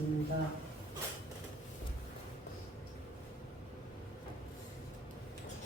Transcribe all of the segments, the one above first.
입니다.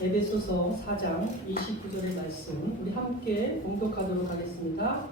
에베소서 4장 29절의 말씀 우리 함께 봉독하도록 하겠습니다.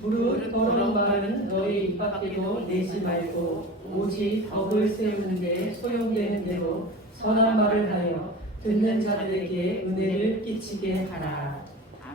무릇 더러운 말은 너의 입 밖에도 내지 말고 오직 법을 세우는 데 소용되는 대로 선한 말을 하여 듣는 자들에게 은혜를 끼치게 하라.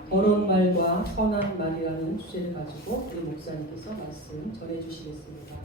더러운 말과 선한 말이라는 주제를 가지고 우리 목사님께서 말씀 전해주시겠습니다.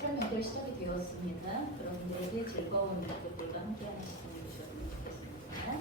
설명들 시작이 되었습니다. 여러분들에게 즐거운 목소리들과 함께하는 시간을 주셨으면 좋겠습니다.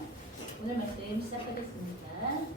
오늘 말씀 시작하겠습니다.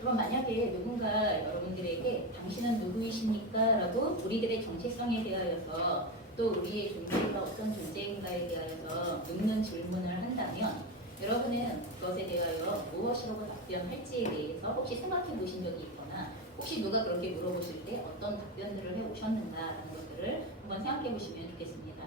그럼 만약에 누군가 여러분들에게 당신은 누구이십니까? 라고 우리들의 정체성에 대하여서 또 우리의 존재가 어떤 존재인가에 대하여서 묻는 질문을 한다면 여러분은 그것에 대하여 무엇이라고 답변할지에 대해서 혹시 생각해 보신 적이 있거나 혹시 누가 그렇게 물어보실 때 어떤 답변들을 해오셨는가라는 것들을 한번 생각해 보시면 좋겠습니다.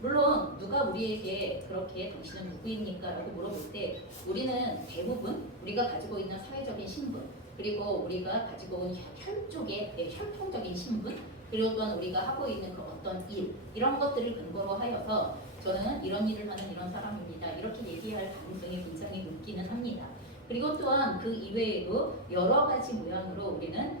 물론 누가 우리에게 그렇게 당신은 누구입니까? 라고 물어볼 때 우리는 대부분 우리가 가지고 있는 사회적인 신분 그리고 우리가 가지고 온 혈통적인 신분 그리고 또한 우리가 하고 있는 그 어떤 일 이런 것들을 근거로 하여서 저는 이런 일을 하는 이런 사람입니다. 이렇게 얘기할 가능성이 굉장히 높기는 합니다. 그리고 또한 그 이외에도 여러 가지 모양으로 우리는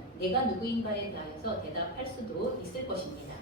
내가 누구인가에 대해서 대답할 수도 있을 것입니다.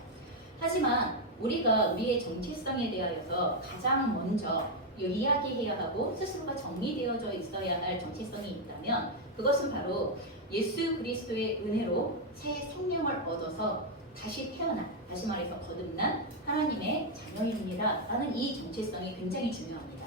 하지만 우리가 우리의 정체성에 대하여서 가장 먼저 이야기해야 하고 스스로가 정리되어져 있어야 할 정체성이 있다면 그것은 바로 예수 그리스도의 은혜로 새 생명을 얻어서 다시 태어난, 다시 말해서 거듭난 하나님의 자녀입니다 라는 이 정체성이 굉장히 중요합니다.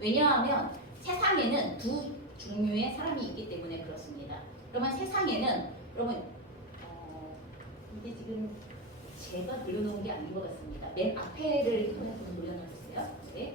왜냐하면 세상에는 두 종류의 사람이 있기 때문에 그렇습니다. 그러면 세상에는 여러분 이게 지금 제가 돌려놓은 게 아닌 것 같습니다. 맨 앞에를 좀 돌려놔주세요. 네.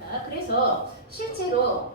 자, 그래서 실제로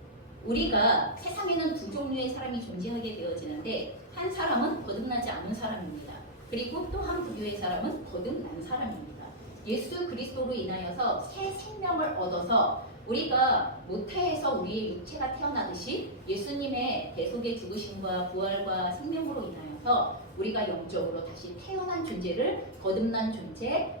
우리가 세상에는 두 종류의 사람이 존재하게 되어지는데 한 사람은 거듭나지 않은 사람입니다. 그리고 또 한 부류의 사람은 거듭난 사람입니다. 예수 그리스도로 인하여서 새 생명을 얻어서 우리가 모태에서 우리의 육체가 태어나듯이 예수님의 대속의 죽으심과 부활과 생명으로 인하여서 우리가 영적으로 다시 태어난 존재를 거듭난 존재,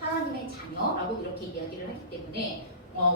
하나님의 자녀라고 이렇게 이야기를 하기 때문에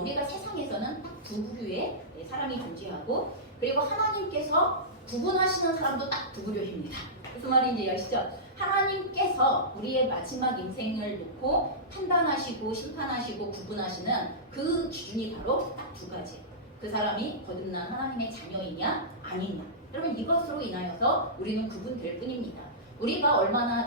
우리가 세상에서는 딱 두 부류의 사람이 존재하고 그리고 하나님께서 구분하시는 사람도 딱 두 부류입니다. 무슨 말인지 아시죠? 하나님께서 우리의 마지막 인생을 놓고 판단하시고 심판하시고 구분하시는 그 기준이 바로 딱 두 가지. 그 사람이 거듭난 하나님의 자녀이냐 아니냐. 여러분 이것으로 인하여서 우리는 구분될 뿐입니다. 우리가 얼마나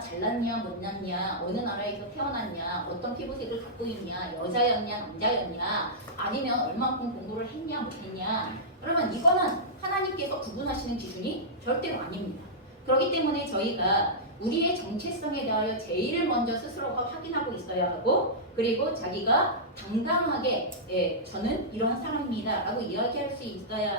잘났냐 못났냐 어느 나라에서 태어났냐 어떤 피부색을 갖고 있냐 여자였냐 남자였냐 아니면 얼마만큼 공부를 했냐 못했냐 그러면 이거는 하나님께서 구분하시는 기준이 절대로 아닙니다. 그렇기 때문에 저희가 우리의 정체성에 대하여 제일 먼저 스스로가 확인하고 있어야 하고 그리고 자기가 당당하게 저는 이러한 사람입니다 라고 이야기할 수 있어야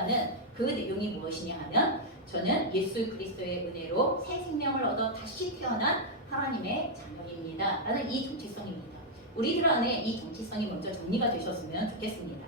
하는 그 내용이 무엇이냐 하면 저는 예수 그리스도의 은혜로 새 생명을 얻어 다시 태어난 하나님의 자녀입니다 라는 이 정체성입니다. 우리들 안에 이 정체성이 먼저 정리가 되셨으면 좋겠습니다.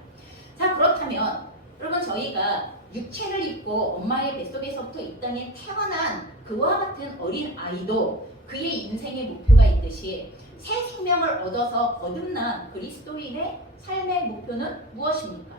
자 그렇다면 여러분 저희가 육체를 입고 엄마의 뱃속에서부터 이 땅에 태어난 그와 같은 어린 아이도 그의 인생의 목표가 있듯이 새 생명을 얻어서 거듭난 그리스도인의 삶의 목표는 무엇입니까?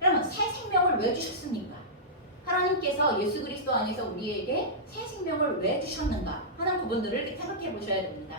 그러면 새 생명을 왜 주셨습니까? 하나님께서 예수 그리스도 안에서 우리에게 새 생명을 왜 주셨는가 하는 부분들을 생각해 보셔야 됩니다.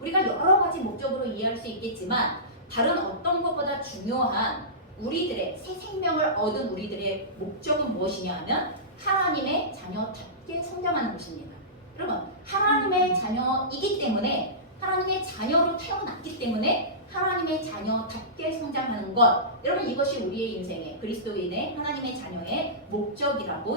우리가 여러 가지 목적으로 이해할 수 있겠지만 다른 어떤 것보다 중요한 우리들의 새 생명을 얻은 우리들의 목적은 무엇이냐 하면 하나님의 자녀답게 성장하는 것입니다. 여러분 하나님의 자녀이기 때문에 하나님의 자녀로 태어났기 때문에 하나님의 자녀답게 성장하는 것 여러분 이것이 우리의 인생의 그리스도인의 하나님의 자녀의 목적이라고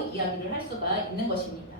이야기를 할 수가 있는 것입니다.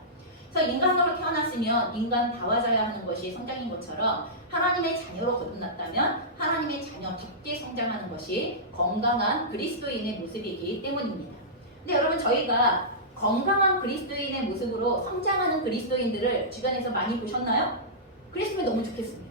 그래서 인간으로 태어났으면 인간다워져야 하는 것이 성장인 것처럼 하나님의 자녀로 거듭났다면 하나님의 자녀답게 성장하는 것이 건강한 그리스도인의 모습이기 때문입니다. 근데 여러분 저희가 건강한 그리스도인의 모습으로 성장하는 그리스도인들을 주변에서 많이 보셨나요? 그랬으면 너무 좋겠습니다.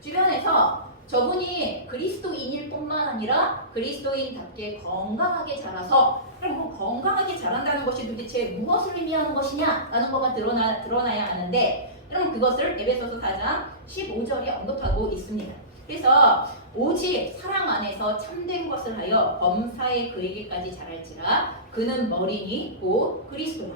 주변에서 저분이 그리스도인일 뿐만 아니라 그리스도인답게 건강하게 자라서 그럼 뭐 건강하게 자란다는 것이 도대체 무엇을 의미하는 것이냐 라는 것만 드러나야 하는데 그럼 그것을 에베소서 4장 15절에 언급하고 있습니다. 그래서 오직 사랑 안에서 참된 것을 하여 범사에 그에게까지 자랄지라 그는 머리니 곧 그리스도라.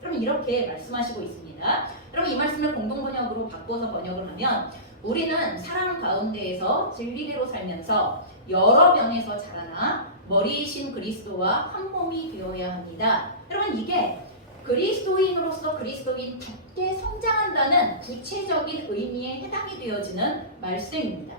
그럼 이렇게 말씀하시고 있습니다. 그럼 이 말씀을 공동번역으로 바꿔서 번역을 하면 우리는 사랑 가운데에서 진리대로 살면서 여러 면에서 자라나 머리이신 그리스도와 한 몸이 되어야 합니다. 여러분 이게 그리스도인으로서 그리스도인답게 성장한다는 구체적인 의미에 해당이 되어지는 말씀입니다.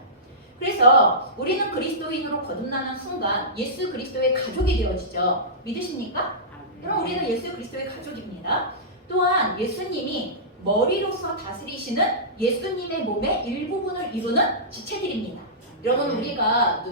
그래서 우리는 그리스도인으로 거듭나는 순간 예수 그리스도의 가족이 되어지죠. 믿으십니까? 그럼 우리는 예수 그리스도의 가족입니다. 또한 예수님이 머리로서 다스리시는 예수님의 몸의 일부분을 이루는 지체들입니다. 여러분 우리가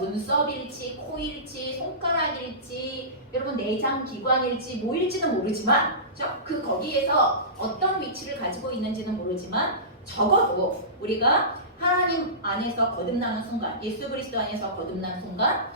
눈썹일지 코일지 손가락일지 여러분 내장기관일지 뭐일지는 모르지만 그 거기에서 어떤 위치를 가지고 있는지는 모르지만 적어도 우리가 하나님 안에서 거듭나는 순간 예수 그리스도 안에서 거듭나는 순간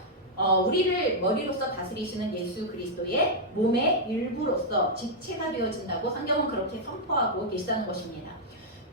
우리를 머리로서 다스리시는 예수 그리스도의 몸의 일부로서 지체가 되어진다고 성경은 그렇게 선포하고 계시다는 것입니다.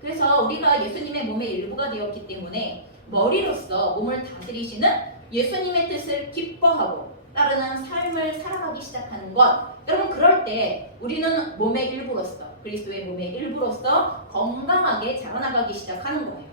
그래서 우리가 예수님의 몸의 일부가 되었기 때문에 머리로서 몸을 다스리시는 예수님의 뜻을 기뻐하고 따르는 삶을 살아가기 시작하는 것. 여러분 그럴 때 우리는 몸의 일부로서 그리스도의 몸의 일부로서 건강하게 자라나가기 시작하는 거예요.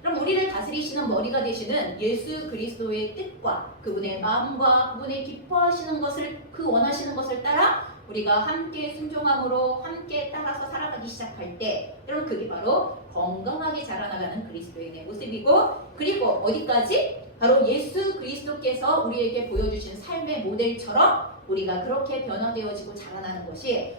그럼 우리를 다스리시는 머리가 되시는 예수 그리스도의 뜻과 그분의 마음과 그분의 기뻐하시는 것을 그 원하시는 것을 따라 우리가 함께 순종함으로 함께 따라서 살아가기 시작할 때 여러분 그게 바로 건강하게 자라나가는 그리스도인의 모습이고 그리고 어디까지? 바로 예수 그리스도께서 우리에게 보여주신 삶의 모델처럼 우리가 그렇게 변화되어지고 자라나는 것이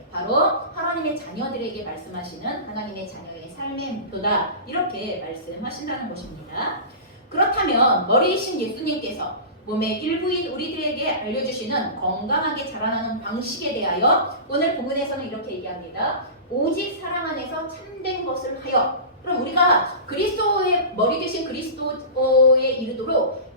바로 하나님의 자녀들에게 말씀하시는 하나님의 자녀의 삶의 목표다 이렇게 말씀하신다는 것입니다. 그렇다면 머리이신 예수님께서 몸의 일부인 우리들에게 알려주시는 건강하게 자라나는 방식에 대하여 오늘 본문에서는 이렇게 얘기합니다. 오직 사랑 안에서 참된 것을 하여. 그럼 우리가 그리스도의 머리 되신 그리스도에 이르도록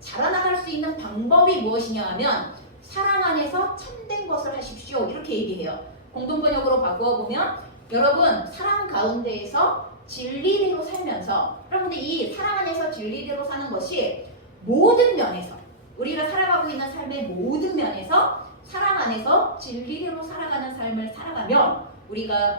자라나갈 수 있는 방법이 무엇이냐 하면 사랑 안에서 참된 것을 하십시오 이렇게 얘기해요. 공동번역으로 바꾸어보면 여러분 사랑 가운데에서 진리대로 살면서 여러분들 이 사랑 안에서 진리대로 사는 것이 모든 면에서 우리가 살아가고 있는 삶의 모든 면에서 사랑 안에서 진리대로 살아가는 삶을 살아가며 우리가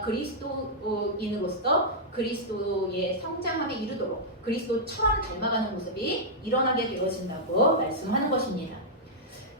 그리스도인으로서 그리스도의 성장함에 이르도록 그리스도처럼 닮아가는 모습이 일어나게 되어진다고 말씀하는 것입니다.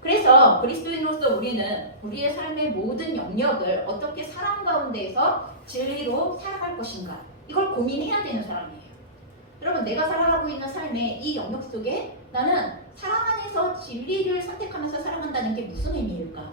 그래서 그리스도인으로서 우리는 우리의 삶의 모든 영역을 어떻게 사랑 가운데에서 진리로 살아갈 것인가 이걸 고민해야 되는 사람이에요. 여러분 내가 살아가고 있는 삶의 이 영역 속에 나는 사랑 안에서 진리를 선택하면서 살아간다는 게 무슨 의미일까?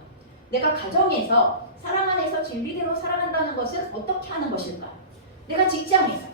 내가 가정에서 사랑 안에서 진리대로 살아간다는 것은 어떻게 하는 것일까? 내가 직장에서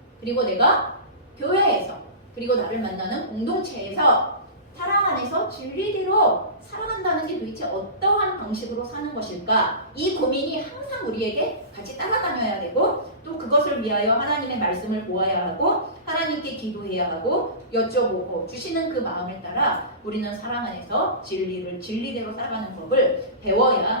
그리고 내가 교회에서 그리고 나를 만나는 공동체에서 사랑 안에서 진리대로 살아간다는 게 도대체 어떠한 방식으로 사는 것일까? 이 고민이 항상 우리에게 같이 따라다녀야 되고 또 그것을 위하여 하나님의 말씀을 보아야 하고 하나님께 기도해야 하고 여쭤보고 주시는 그 마음을 따라 우리는 사랑 안에서 진리대로 살아가는 법을 배워야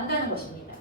한다는 것입니다.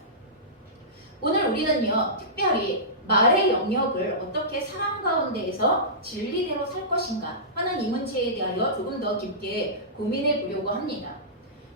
오늘 우리는요 특별히 말의 영역을 어떻게 사랑 가운데에서 진리대로 살 것인가 하는 이 문제에 대하여 조금 더 깊게 고민해 보려고 합니다.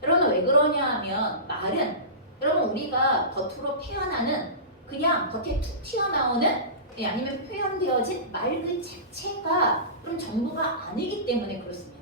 여러분 왜 그러냐 하면 말은 여러분 우리가 겉으로 표현하는 그냥 겉에 툭 튀어나오는 아니면 표현되어진 말 그 자체가 그럼 전부가 아니기 때문에 그렇습니다.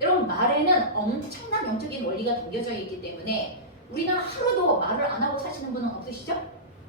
여러분 말에는 엄청난 영적인 원리가 담겨져 있기 때문에 우리는 하루도 말을 안 하고 사시는 분은 없으시죠?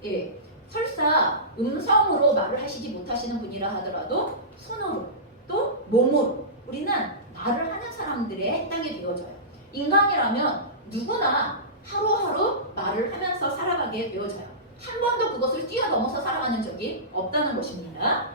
예. 설사 음성으로 말을 하시지 못하시는 분이라 하더라도 손으로 또 몸으로 우리는 말을 하는 사람들에 해당이 되어져요. 인간이라면 누구나 하루하루 말을 하면서 살아가게 되어져요. 한 번도 그것을 뛰어넘어서 살아가는 적이 없다는 것입니다.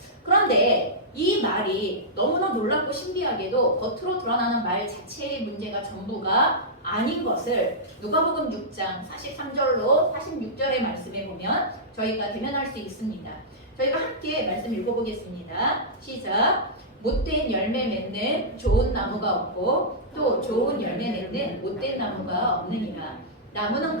그런데 이 말이 너무나 놀랍고 신비하게도 겉으로 드러나는 말 자체의 문제가 전부가 아닌 것을 누가복음 6장 43절로 46절의 말씀에 보면 저희가 대면할 수 있습니다. 저희가 함께 말씀 읽어보겠습니다. 시작. 못된 열매 맺는 좋은 나무가 없고 또 좋은 열매 맺는 못된 나무가 없느니라. 나무는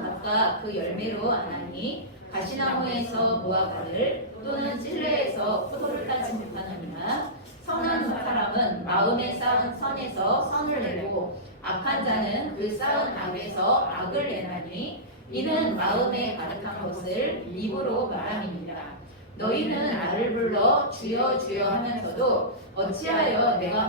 각각 그 열매로 아나니 가시나무에서 무화과를 또는 찔레에서 포도를 따지 못하느니라. 선한 사람은 마음에 쌓은 선에서 선을 내고 악한 자는 그 쌓은 악에서 악을 내나니 이는 마음에 가득한 것을 입으로 말함이니라. 너희는 나를 불러 주여 주여 하면서도 어찌하여 내가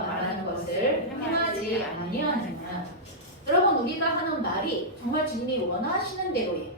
말하는 것을 행하지 아니하느냐. 여러분, 우리가 하는 말이 정말 주님이 원하시는 대로예요.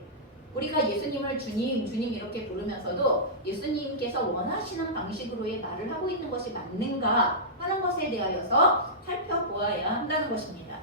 우리가 예수님을 주님 주님 이렇게 부르면서도 예수님께서 원하시는 방식으로의 말을 하고 있는 것이 맞는가 하는 것에 대하여서 살펴보아야 한다는 것입니다.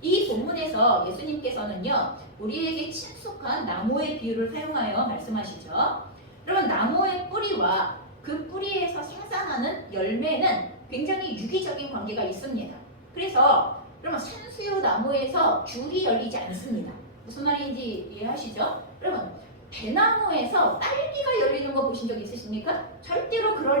이 본문에서 예수님께서는요, 우리에게 친숙한 나무의 비유를 사용하여 말씀하시죠. 여러분, 나무의 뿌리와 그 뿌리에서 생산하는 열매는 굉장히 유기적인 관계가 있습니다. 그래서 여러분, 산수유 나무에서 귤이 열리지 않습니다. 무슨 말인지 이해하시죠? 여러분, 배나무에서 딸기가 열리는 거 보신 적 있으십니까? 절대로 그럴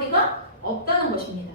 리가 없다는 것입니다.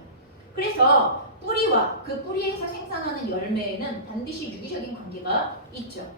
그래서 뿌리와 그 뿌리에서 생산하는 열매에는 반드시 유기적인 관계가 있죠.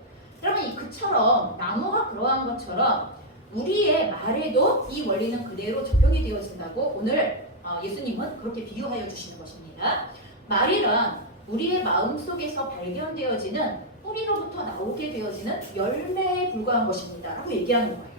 여러분, 그처럼 나무가 그러한 것처럼 우리의 말에도 이 원리는 그대로 적용이 되어진다고 오늘 예수님은 그렇게 비유하여 주시는 것입니다. 말이란 우리의 마음속에서 발견되어지는 뿌리로부터 나오게 되어지는 열매에 불과한 것입니다 라고 얘기하는 거예요.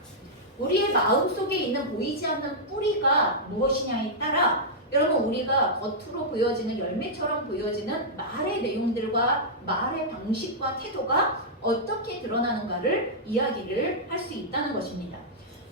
우리의 마음속에 있는 보이지 않는 뿌리가 무엇이냐에 따라 여러분, 우리가 겉으로 보여지는 열매처럼 보여지는 말의 내용들과 말의 방식과 태도가 어떻게 드러나는가를 이야기를 할 수 있다는 것입니다.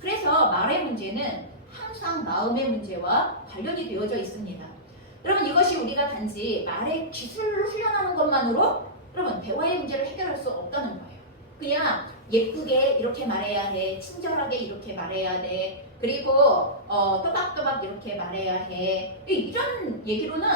그래서 말의 문제는 항상 마음의 문제와 관련이 되어져 있습니다. 여러분, 이것이 우리가 단지 말의 기술을 훈련하는 것만으로 여러분, 대화의 문제를 해결할 수 없다는 거예요. 그냥 예쁘게 이렇게 말해야 해, 친절하게 이렇게 말해야 돼, 그리고 또박또박 이렇게 말해야 해, 이런 얘기로는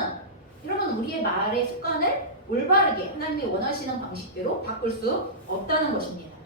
여러분, 우리의 말의 습관을 올바르게 하나님이 원하시는 방식대로 바꿀 수 없다는 것입니다.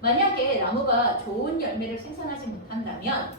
만약에 나무가 좋은 열매를 생산하지 못한다면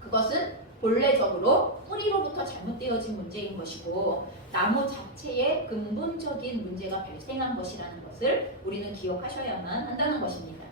그것은 본래적으로 뿌리로부터 잘못되어진 문제인 것이고 나무 자체에 근본적인 문제가 발생한 것이라는 것을 우리는 기억하셔야만 한다는 것입니다.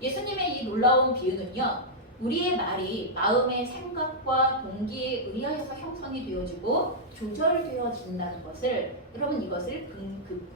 예수님의 이 놀라운 비유는요, 우리의 말이 마음의 생각과 동기에 의하여서 형성이 되어지고 조절되어진다는 것을 여러분, 이것을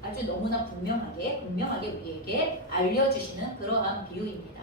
아주 너무나 분명하게 우리에게 알려주시는 그러한 비유입니다.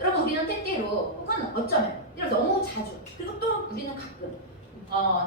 여러분, 우리는 때때로 혹은 어쩌면 너무 자주, 그리고 또 우리는 가끔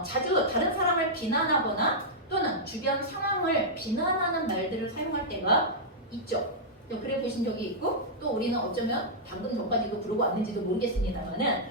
자주 다른 사람을 비난하거나 또는 주변 상황을 비난하는 말들을 사용할 때가 있죠. 그래 보신 적이 있고, 또 우리는 어쩌면 방금 전까지도 그러고 왔는지도 모르겠습니다만은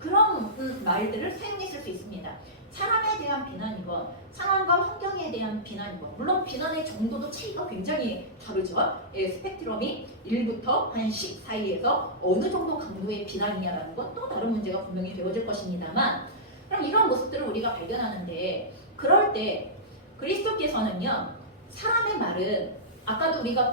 그런 말들을 사용했을 수 있습니다. 사람에 대한 비난이건 상황과 환경에 대한 비난이건, 물론 비난의 정도도 차이가 굉장히 다르죠. 스펙트럼이 1부터 한 10 사이에서 어느 정도 강도의 비난이냐라는 건 또 다른 문제가 분명히 되어질 것입니다만, 그럼 이런 모습들을 우리가 발견하는데, 그럴 때 그리스도께서는요, 사람의 말은 아까도 우리가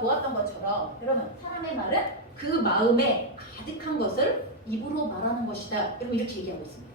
보았던 것처럼 여러분, 사람의 말은 그 마음에 가득한 것을 입으로 말하는 것이다, 여러분, 이렇게 얘기하고 있습니다.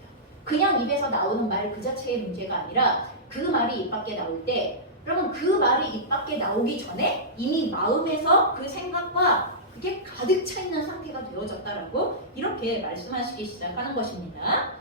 그냥 입에서 나오는 말 그 자체의 문제가 아니라 그 말이 입 밖에 나올 때 여러분, 그 말이 입 밖에 나오기 전에 이미 마음에서 그 생각과 그게 가득 차 있는 상태가 되어졌다라고 이렇게 말씀하시기 시작하는 것입니다.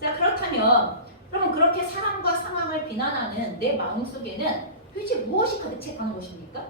자, 그렇다면 여러분, 그렇게 사람과 상황을 비난하는 내 마음속에는 도대체 무엇이 가득 차 있는 것입니까?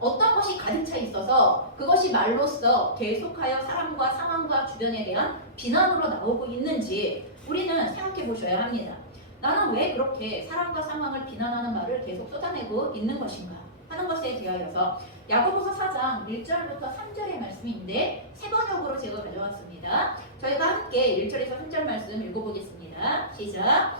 어떤 것이 가득 차 있어서 그것이 말로써 계속하여 사람과 상황과 주변에 대한 비난으로 나오고 있는지 우리는 생각해 보셔야 합니다. 나는 왜 그렇게 사람과 상황을 비난하는 말을 계속 쏟아내고 있는 것인가 하는 것에 대하여서 야고보서 4장 1절부터 3절의 말씀인데 세 번역으로 제가 가져왔습니다. 저희가 함께 1절에서 3절 말씀 읽어보겠습니다. 시작.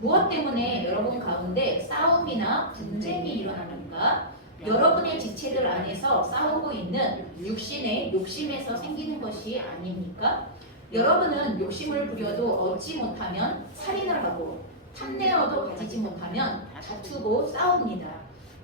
무엇 때문에 여러분 가운데 싸움이나 분쟁이 일어납니까? 여러분의 지체들 안에서 싸우고 있는 육신의 욕심에서 생기는 것이 아닙니까? 여러분은 욕심을 부려도 얻지 못하면 살인을 하고 탐내어도 가지지 못하면 다투고 싸웁니다.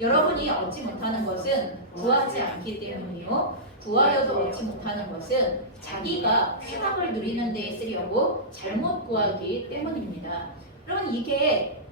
여러분이 얻지 못하는 것은 구하지 않기 때문이요, 구하여도 얻지 못하는 것은 자기가 쾌락을 누리는 데에 쓰려고 잘못 구하기 때문입니다. 여러분, 이게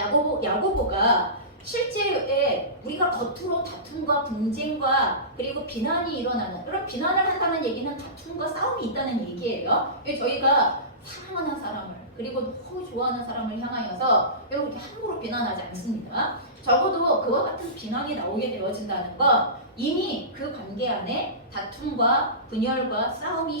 야고보가 실제에 우리가 겉으로 다툼과 분쟁과 그리고 비난이 일어나는, 그런 비난을 한다는 얘기는 다툼과 싸움이 있다는 얘기예요. 저희가 사랑하는 사람을 그리고 너무 좋아하는 사람을 향하여서 이렇게 함부로 비난하지 않습니다. 적어도 그와 같은 비난이 나오게 되어진다는 건 이미 그 관계 안에 다툼과 분열과 싸움이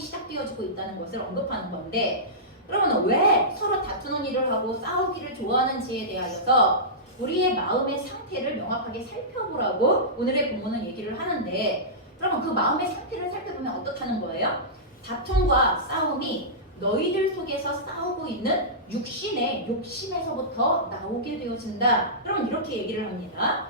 시작되어지고 있다는 것을 언급하는 건데, 그러면 왜 서로 다투는 일을 하고 싸우기를 좋아하는지에 대하여서 우리의 마음의 상태를 명확하게 살펴보라고 오늘의 본문은 얘기를 하는데, 그러면 그 마음의 상태를 살펴보면 어떻다는 거예요? 다툼과 싸움이 너희들 속에서 싸우고 있는 육신의 욕심에서부터 나오게 되어진다. 그럼 이렇게 얘기를 합니다.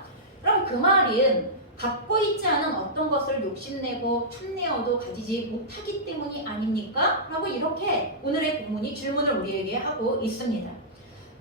그럼 그 말은 갖고 있지 않은 어떤 것을 욕심내고 탐내어도 가지지 못하기 때문이 아닙니까? 라고 이렇게 오늘의 본문이 질문을 우리에게 하고 있습니다.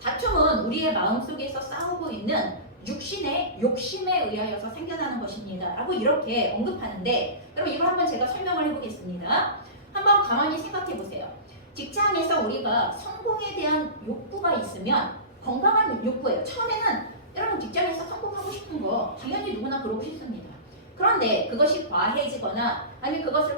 다툼은 우리의 마음속에서 싸우고 있는 육신의 욕심에 의하여서 생겨나는 것입니다. 라고 이렇게 언급하는데, 그럼 이걸 한번 제가 설명을 해보겠습니다. 한번 가만히 생각해 보세요. 직장에서 우리가 성공에 대한 욕구가 있으면 건강한 욕구예요. 처음에는 여러분 직장에서 성공하고 싶은 거 당연히 누구나 그러고 싶습니다. 그런데 그것이 과해지거나 아니면 그것을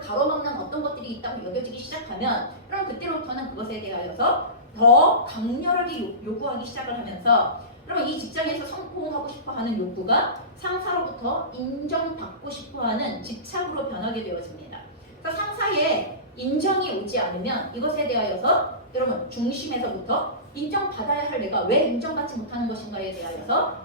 가로막는 어떤 것들이 있다고 여겨지기 시작하면, 그럼 그때로부터는 그것에 대하여서 더 강렬하게 요구하기 시작을 하면서, 그러면 이 직장에서 성공하고 싶어 하는 욕구가 상사로부터 인정받고 싶어 하는 집착으로 변하게 되어집니다. 그러니까 상사의 인정이 오지 않으면 이것에 대하여서 여러분 중심에서부터 인정받아야 할 내가 왜 인정받지 못하는 것인가에 대하여서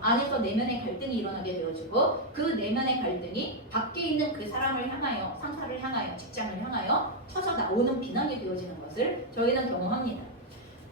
안에서 내면의 갈등이 일어나게 되어지고, 그 내면의 갈등이 밖에 있는 그 사람을 향하여, 상사를 향하여, 직장을 향하여 터져 나오는 비난이 되어지는 것을 저희는 경험합니다.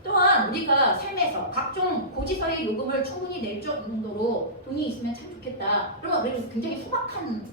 또한 우리가 삶에서 각종 고지서의 요금을 충분히 낼 정도로 돈이 있으면 참 좋겠다. 그러면 우리는 굉장히 소박한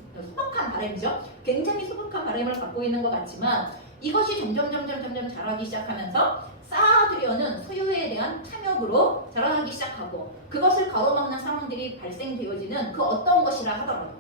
바람이죠. 굉장히 소박한 바람을 갖고 있는 것 같지만, 이것이 점점 자라기 시작하면서 쌓아두려는 소유에 대한 탐욕으로 자라나기 시작하고, 그것을 가로막는 상황들이 발생되어지는 그 어떤 것이라 하더라도,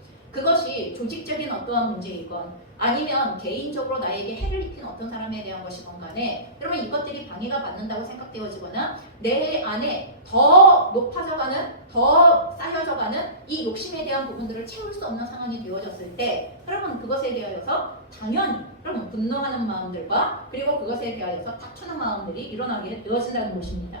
그것이 조직적인 어떠한 문제이건 아니면 개인적으로 나에게 해를 입힌 어떤 사람에 대한 것이건 간에, 그러면 이것들이 방해가 받는다고 생각되어지거나 내 안에 더 높아져가는, 더 쌓여져가는 이 욕심에 대한 부분들을 채울 수 없는 상황이 되어졌을 때, 여러분 그것에 대하여서 당연히 여러분 분노하는 마음들과 그리고 그것에 대하여서 다투는 마음들이 일어나게 되어진다는 것입니다.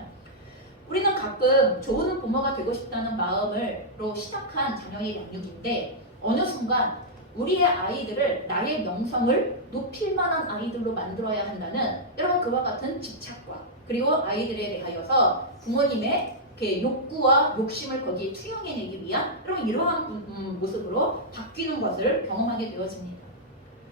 우리는 가끔 좋은 부모가 되고 싶다는 마음으로 시작한 자녀의 양육인데, 어느 순간 우리의 아이들을 나의 명성을 높일 만한 아이들로 만들어야 한다는 여러분 그와 같은 집착과 그리고 아이들에 대하여서 부모님의 욕구와 욕심을 거기에 투영해내기 위한 여러분 이러한 모습으로 바뀌는 것을 경험하게 되어집니다.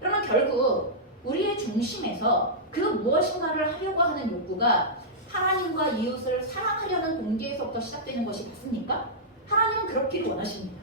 그러면 결국 우리의 중심에서 그 무엇인가를 하려고 하는 욕구가 하나님과 이웃을 사랑하려는 동기에서부터 시작되는 것이 맞습니까? 하나님은 그렇기를 원하십니다.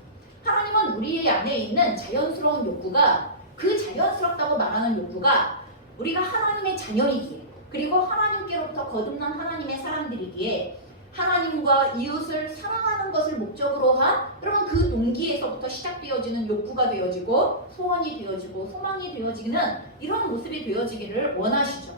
하나님은 우리 안에 있는 자연스러운 욕구가, 그 자연스럽다고 말하는 욕구가 우리가 하나님의 자녀이기에, 그리고 하나님께로부터 거듭난 하나님의 사람들이기에 하나님과 이웃을 사랑하는 것을 목적으로 한 그러면 그 동기에서부터 시작되어지는 욕구가 되어지고 소원이 되어지고 소망이 되어지는 이런 모습이 되어지기를 원하시죠.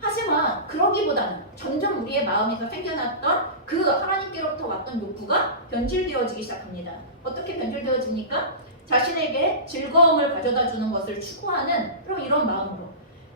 하지만 그러기보다는 점점 우리의 마음에서 생겨났던 그 하나님께로부터 왔던 욕구가 변질되어지기 시작합니다. 어떻게 변질되어집니까? 자신에게 즐거움을 가져다 주는 것을 추구하는 그런 이런 마음으로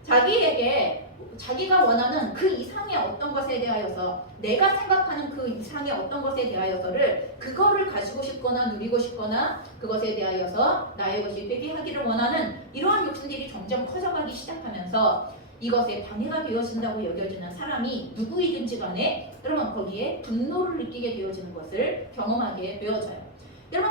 자기에게 자기가 원하는 그 이상의 어떤 것에 대하여서, 내가 생각하는 그 이상의 어떤 것에 대하여서를 그거를 가지고 싶거나 누리고 싶거나 그것에 대하여서 나의 것이 되게 하기를 원하는 이러한 욕심들이 점점 커져가기 시작하면서 이것에 방해가 되어진다고 여겨지는 사람이 누구이든지 간에 여러분 거기에 분노를 느끼게 되어지는 것을 경험하게 되어져요. 여러분,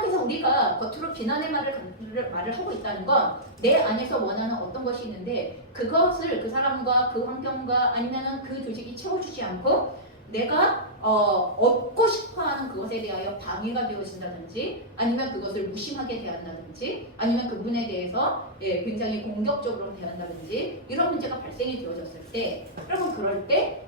그래서 우리가 겉으로 비난의 말을 하고 있다는 건 내 안에서 원하는 어떤 것이 있는데 그것을 그 사람과 그 환경과 아니면은 그 조직이 채워주지 않고 내가 얻고 싶어하는 그것에 대하여 방해가 되어진다든지 아니면 그것을 무심하게 대한다든지 아니면 그분에 대해서 굉장히 공격적으로 대한다든지 이런 문제가 발생이 되어졌을 때, 여러분 그럴 때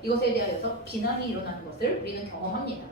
이것에 대하여서 비난이 일어나는 것을 우리는 경험합니다.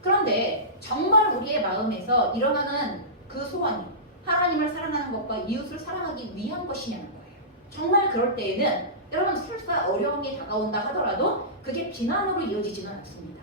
그런데 정말 우리의 마음에서 일어나는 그 소원이 하나님을 사랑하는 것과 이웃을 사랑하기 위한 것이냐는 거예요. 정말 그럴 때에는 여러분 설사 어려움이 다가온다 하더라도 그게 비난으로 이어지지는 않습니다.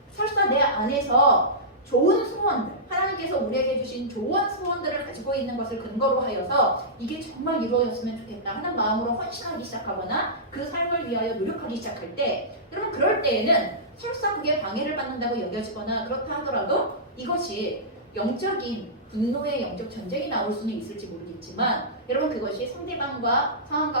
설사 내 안에서 좋은 소원들, 하나님께서 우리에게 주신 좋은 소원들을 가지고 있는 것을 근거로 하여서 이게 정말 이루어졌으면 좋겠다 하는 마음으로 헌신하기 시작하거나 그 삶을 위하여 노력하기 시작할 때, 여러분 그럴 때에는 설사 그게 방해를 받는다고 여겨지거나 그렇다 하더라도 이것이 영적인 분노의 영적 전쟁이 나올 수는 있을지 모르겠지만 여러분 그것이 상대방과 상황과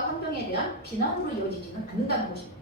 환경에 대한 비난으로 이어지지는 않는다는 것입니다.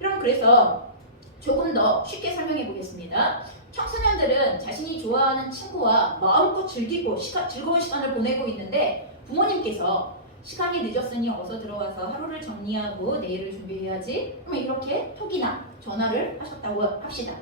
여러분 그래서 조금 더 쉽게 설명해 보겠습니다. 청소년들은 자신이 좋아하는 친구와 마음껏 즐기고 즐거운 시간을 보내고 있는데 부모님께서 시간이 늦었으니 어서 들어와서 하루를 정리하고 내일을 준비해야지. 그럼 이렇게 톡이나 전화를 하셨다고 합시다.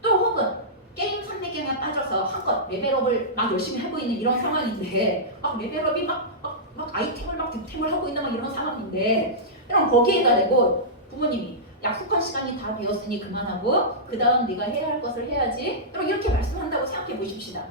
또 혹은 게임 삼매경에 빠져서 한껏 레벨업을 막 열심히 하고 있는 이런 상황인데 막 레벨업이 막 아이템을 막 득템을 하고 있는 막 이런 상황인데 그럼 거기에다 대고 부모님이 약속한 시간이 다 되었으니 그만하고 그 다음 네가 해야 할 것을 해야지. 그럼 이렇게 말씀한다고 생각해 보십시다.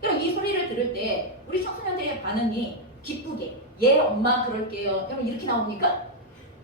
그럼 이 소리를 들을 때 우리 청소년들의 반응이 기쁘게 예 엄마 그럴게요. 그럼 이렇게 나옵니까?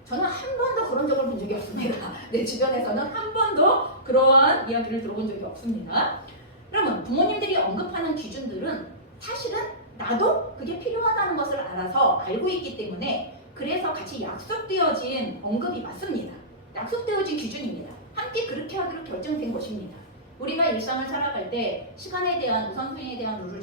저는 한 번도 그런 적을 본 적이 없습니다. 내 주변에서는 한 번도 그러한 이야기를 들어본 적이 없습니다. 그러면 부모님들이 언급하는 기준들은 사실은 나도 그게 필요하다는 것을 알아서 알고 있기 때문에 그래서 같이 약속되어진 언급이 맞습니다. 약속되어진 기준입니다. 함께 그렇게 하기로 결정된 것입니다. 우리가 일상을 살아갈 때 시간에 대한 우선순위에 대한 룰을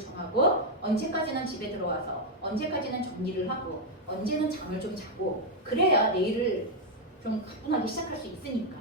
정하고 언제까지는 집에 들어와서 언제까지는 정리를 하고 언제는 잠을 좀 자고 그래야 내일을 좀 가뿐하게 시작할 수 있으니까.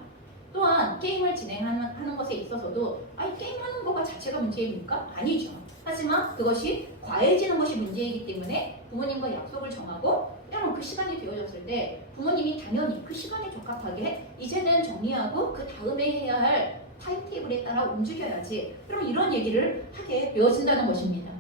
또한 게임을 진행하는 것에 있어서도 게임하는 거가 자체가 문제입니까? 아니죠. 하지만 그것이 과해지는 것이 문제이기 때문에 부모님과 약속을 정하고 여러분 그 시간이 되어졌을 때 부모님이 당연히 그 시간에 적합하게 이제는 정리하고 그 다음에 해야 할 타임테이블에 따라 움직여야지. 그럼 이런 얘기를 하게 되어진다는 것입니다.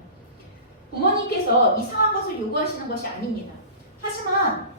부모님께서 이상한 것을 요구하시는 것이 아닙니다. 하지만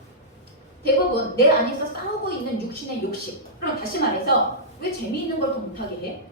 대부분 내 안에서 싸우고 있는 육신의 욕심. 그럼 다시 말해서 왜 재미있는 걸 더 못하게 해?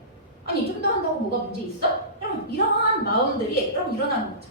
아니 좀 더 한다고 뭐가 문제 있어? 여러분 이러한 마음들이 여러분 일어나는 거죠.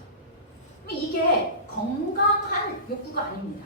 이게 건강한 욕구가 아닙니다.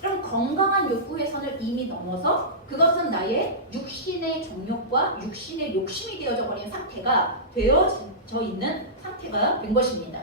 그럼 건강한 욕구의 선을 이미 넘어서 그것은 나의 육신의 정욕과 육신의 욕심이 되어져 버린 상태가 되어져 있는 상태가 된 것입니다.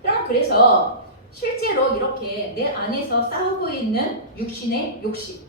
그럼 그래서 실제로 이렇게 내 안에서 싸우고 있는 육신의 욕심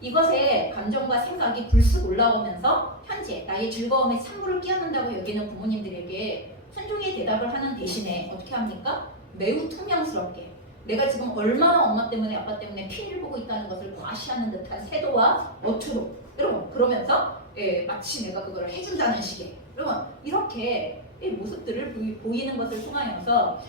이것에 감정과 생각이 불쑥 올라오면서 현재 나의 즐거움에 찬물을 끼얹는다고 여기는 부모님들에게 순종의 대답을 하는 대신에 어떻게 합니까? 매우 투명스럽게 내가 지금 얼마나 엄마 때문에 아빠 때문에 피해를 보고 있다는 것을 과시하는 듯한 태도와 어투로 여러분 그러면서 마치 내가 그거를 해준다는 식의 여러분 이렇게 모습들을 보이는 것을 통하여서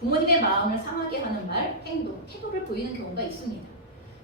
부모님의 마음을 상하게 하는 말, 행동, 태도를 보이는 경우가 있습니다.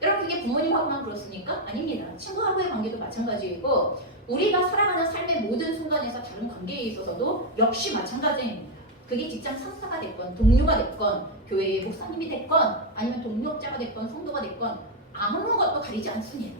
여러분 그게 부모님하고만 그렇습니까? 아닙니다. 친구하고의 관계도 마찬가지이고 우리가 살아가는 삶의 모든 순간에서 다른 관계에 있어서도 역시 마찬가지입니다. 그게 직장 상사가 됐건 동료가 됐건 교회의 목사님이 됐건 아니면 동력자가 됐건 성도가 됐건 아무것도 가리지 않습니다.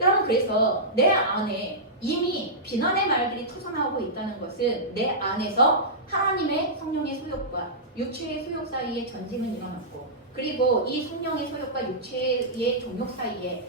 여러분 그래서 내 안에 이미 비난의 말들이 터져나오고 있다는 것은 내 안에서 하나님의 성령의 소욕과 육체의 소욕 사이에 전쟁은 일어났고 그리고 이 성령의 소욕과 육체의 정욕 사이에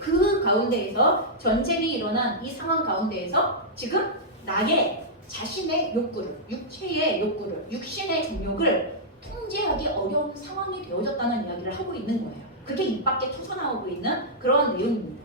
그 가운데에서 전쟁이 일어난 이 상황 가운데에서 지금 나의 자신의 욕구를, 육체의 욕구를, 육신의 정욕을 통제하기 어려운 상황이 되어졌다는 이야기를 하고 있는 거예요. 그게 입 밖에 터져나오고 있는 그런 내용입니다.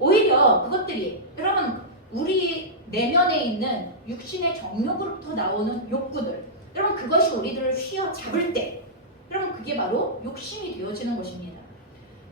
오히려 그것들이 여러분 우리 내면에 있는 육신의 정욕으로부터 나오는 욕구들 여러분 그것이 우리들을 휘어잡을 때 여러분 그게 바로 욕심이 되어지는 것입니다.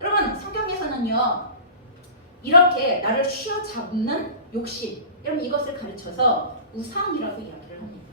여러분 성경에서는요 이렇게 나를 휘어잡는 욕심 여러분 이것을 가르쳐서 우상이라고 이야기를 합니다.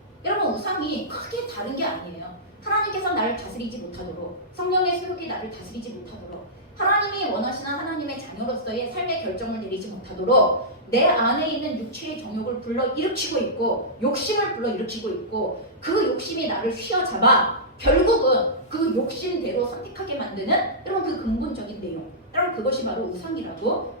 여러분 우상이 크게 다른 게 아니에요. 하나님께서 나를 다스리지 못하도록 성령의 소욕이 나를 다스리지 못하도록 하나님이 원하시는 하나님의 자녀로서의 삶의 결정을 내리지 못하도록 내 안에 있는 육체의 정욕을 불러일으키고 있고 욕심을 불러일으키고 있고 그 욕심이 나를 휘어잡아 결국은 그 욕심대로 선택하게 만드는 여러분 그 근본적인 내용 여러분 그것이 바로 우상이라고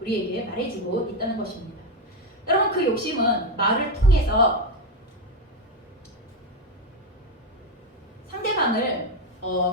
우리에게 말해주고 있다는 것입니다. 여러분 그 욕심은 말을 통해서 상대방을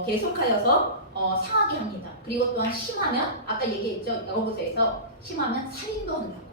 계속하여서 상하게 합니다. 그리고 또한 심하면 아까 얘기했죠. 야고보서에서 심하면 살인도 한다고.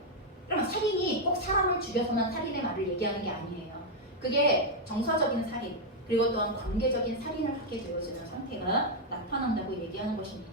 그럼 살인이 꼭 사람을 죽여서만 살인의 말을 얘기하는 게 아니에요. 그게 정서적인 살인, 그리고 또한 관계적인 살인을 하게 되어지는 상태가 나타난다고 얘기하는 것입니다.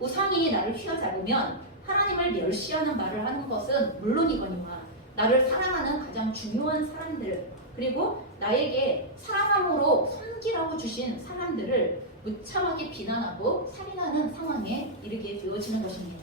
우상이 나를 휘어잡으면 하나님을 멸시하는 말을 하는 것은 물론이거니와 나를 사랑하는 가장 중요한 사람들, 그리고 나에게 사랑함으로 섬기라고 주신 사람들을 무참하게 비난하고 살인하는 상황에 이르게 되어지는 것입니다.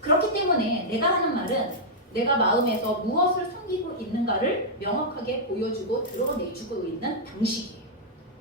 그렇기 때문에 내가 하는 말은 내가 마음에서 무엇을 섬기고 있는가를 명확하게 보여주고 드러내주고 있는 방식이에요.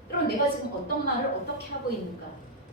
그럼 내가 지금 어떤 말을 어떻게 하고 있는가?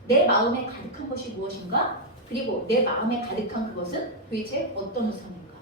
내 마음에 가득한 것이 무엇인가? 그리고 내 마음에 가득한 그것은 도대체 어떤 우상인가?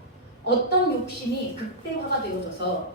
어떤 욕심이 극대화가 되어져서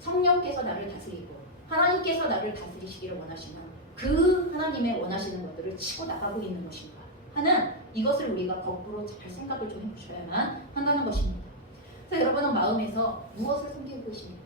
성령께서 나를 다스리고 하나님께서 나를 다스리시기를 원하시나 그 하나님의 원하시는 것들을 치고 나가고 있는 것인가 하는 이것을 우리가 거꾸로 잘 생각을 좀 해보셔야만 한다는 것입니다. 그래서 여러분은 마음에서 무엇을 섬기고 계십니까?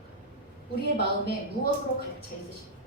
우리의 마음에 무엇으로 가득 차 있으십니까?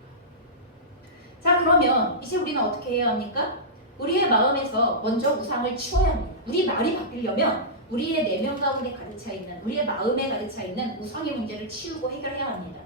자, 그러면 이제 우리는 어떻게 해야 합니까? 우리의 마음에서 먼저 우상을 치워야 합니다. 우리 말이 바뀌려면 우리의 내면 가운데 가득 차 있는, 우리의 마음에 가득 차 있는 우상의 문제를 치우고 해결해야 합니다.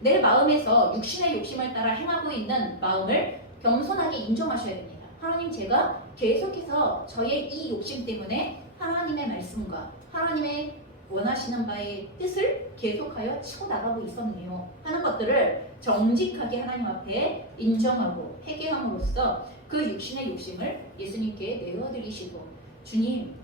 내 마음에서 육신의 욕심을 따라 행하고 있는 마음을 겸손하게 인정하셔야 됩니다. 하나님, 제가 계속해서 저의 이 욕심 때문에 하나님의 말씀과 하나님의 원하시는 바의 뜻을 계속하여 치고 나가고 있었네요 하는 것들을 정직하게 하나님 앞에 인정하고 회개함으로써 그 육신의 욕심을 예수님께 내어드리시고 주님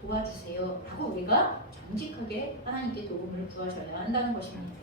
도와주세요 라고 우리가 정직하게 하나님께 도움을 구하셔야 한다는 것입니다.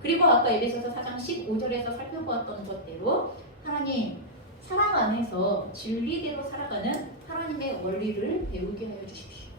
그리고 아까 에베소서 4장 15절에서 살펴보았던 것대로 하나님 사랑 안에서 진리대로 살아가는 하나님의 원리를 배우게 하여 주십시오.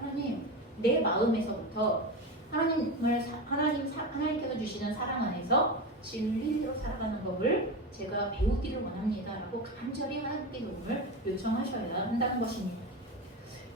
하나님 내 마음에서부터 하나님께서 주시는 사랑 안에서 진리대로 살아가는 법을 제가 배우기를 원합니다 라고 간절히 하나님께 도움을 요청하셔야 한다는 것입니다.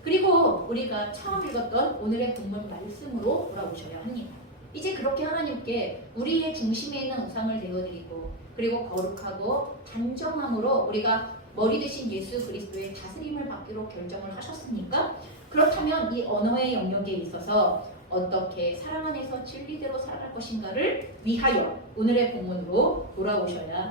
그리고 우리가 처음 읽었던 오늘의 본문 말씀으로 돌아오셔야 합니다. 이제 그렇게 하나님께 우리의 중심에 있는 우상을 내어드리고 그리고 거룩하고 단정함으로 우리가 머리 대신 예수 그리스도의 다스림을 받기로 결정을 하셨으니까 그렇다면 이 언어의 영역에 있어서 어떻게 사랑 안에서 진리대로 살아갈 것인가를 위하여 오늘의 본문으로 돌아오셔야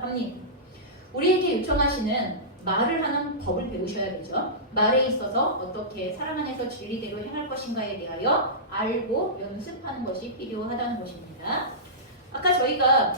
합니다. 우리에게 요청하시는 말을 하는 법을 배우셔야 되죠. 말에 있어서 어떻게 사랑 안에서 진리대로 행할 것인가에 대하여 알고 연습하는 것이 필요하다는 것입니다. 아까 저희가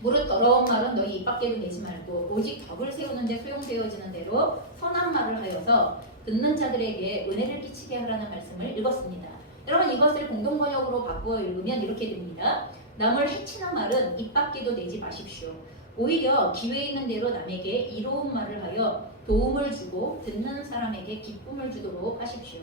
무릇 더러운 말은 너희 입 밖에도 내지 말고 오직 덕을 세우는 데 소용되어지는 대로 선한 말을 하여서 듣는 자들에게 은혜를 끼치게 하라는 말씀을 읽었습니다. 여러분 이것을 공동번역으로 바꾸어 읽으면 이렇게 됩니다. 남을 해치는 말은 입 밖에도 내지 마십시오. 오히려 기회 있는 대로 남에게 이로운 말을 하여 도움을 주고 듣는 사람에게 기쁨을 주도록 하십시오.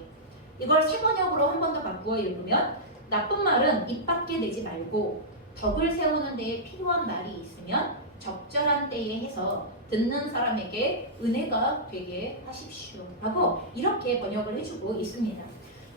이걸 새 번역으로 한 번 더 바꾸어 읽으면 나쁜 말은 입 밖에 내지 말고 덕을 세우는 데에 필요한 말이 있으면 적절한 때에 해서 듣는 사람에게 은혜가 되게 하십시오 라고 이렇게 번역을 해주고 있습니다.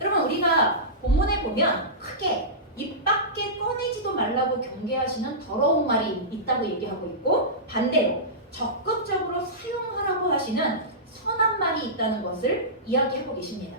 여러분 우리가 본문에 보면 크게 입 밖에 꺼내지도 말라고 경계하시는 더러운 말이 있다고 얘기하고 있고 반대로 적극적으로 사용하라고 하시는 선한 말이 있다는 것을 이야기하고 계십니다.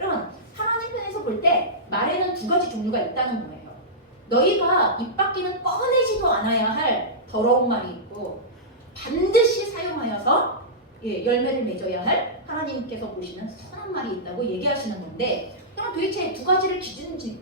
여러분 하나님 편에서 볼 때 말에는 두 가지 종류가 있다는 거예요. 너희가 입 밖에는 꺼내지도 않아야 할 더러운 말이 있고 반드시 사용하여서 열매를 맺어야 할 하나님께서 보시는 선한 말이 있다고 얘기하시는 건데 그럼 도대체 두 가지를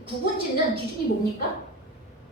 구분 짓는 기준이 뭡니까?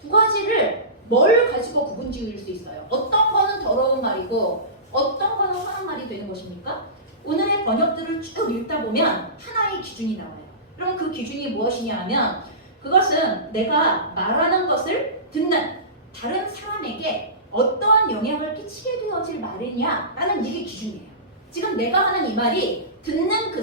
두 가지를 뭘 가지고 구분 지을 수 있어요? 어떤 거는 더러운 말이고 어떤 거는 선한 말이 되는 것입니까? 오늘의 번역들을 쭉 읽다 보면 하나의 기준이 나와요. 그럼 그 기준이 무엇이냐 하면 그것은 내가 말하는 것을 듣는 다른 사람에게 어떠한 영향을 끼치게 되어질 말이냐라는 이게 기준이에요. 지금 내가 하는 이 말이 듣는 그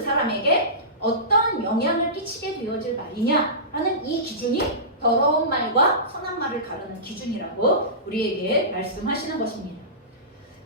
사람에게 어떤 영향을 끼치게 되어질 말이냐라는 이 기준이 더러운 말과 선한 말을 가르는 기준이라고 우리에게 말씀하시는 것입니다.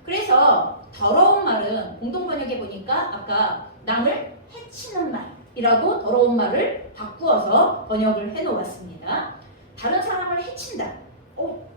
그래서 더러운 말은 공동번역에 보니까 아까 남을 해치는 말이라고 더러운 말을 바꾸어서 번역을 해놓았습니다. 다른 사람을 해친다.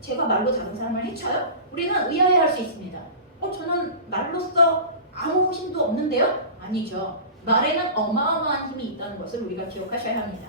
제가 말로 다른 사람을 해쳐요? 우리는 의아해할 수 있습니다. 저는 말로써 아무 힘도 없는데요? 아니죠. 말에는 어마어마한 힘이 있다는 것을 우리가 기억하셔야 합니다.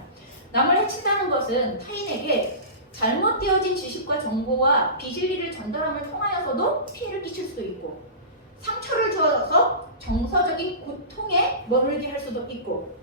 남을 해친다는 것은 타인에게 잘못되어진 지식과 정보와 비진리를 전달함을 통하여서도 피해를 끼칠 수도 있고, 상처를 주어서 정서적인 고통에 머물게 할 수도 있고,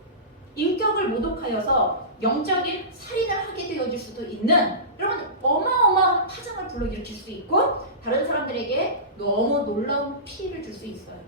인격을 모독하여서 영적인 살인을 하게 되어질 수도 있는, 여러분, 어마어마한 파장을 불러일으킬 수 있고 다른 사람들에게 너무 놀라운 피해를 줄 수 있어요.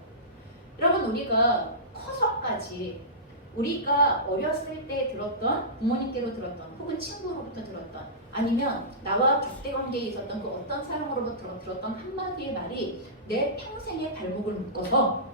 여러분, 우리가 커서까지 우리가 어렸을 때 들었던, 부모님께로 들었던, 혹은 친구로부터 들었던, 아니면 나와 격대관계에 있었던 그 어떤 사람으로부터 들었던 한마디의 말이 내 평생의 발목을 묶어서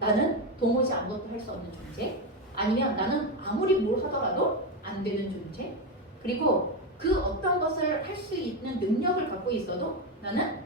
나는 도무지 아무것도 할 수 없는 존재, 아니면 나는 아무리 뭘 하더라도 안 되는 존재, 그리고 그 어떤 것을 할 수 있는 능력을 갖고 있어도 나는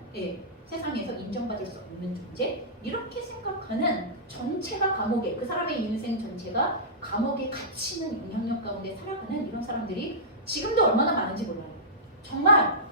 세상에서 인정받을 수 없는 존재, 이렇게 생각하는 전체가 감옥에, 그 사람의 인생 전체가 감옥에 갇히는 영향력 가운데 살아가는 이런 사람들이 지금도 얼마나 많은지 몰라요. 정말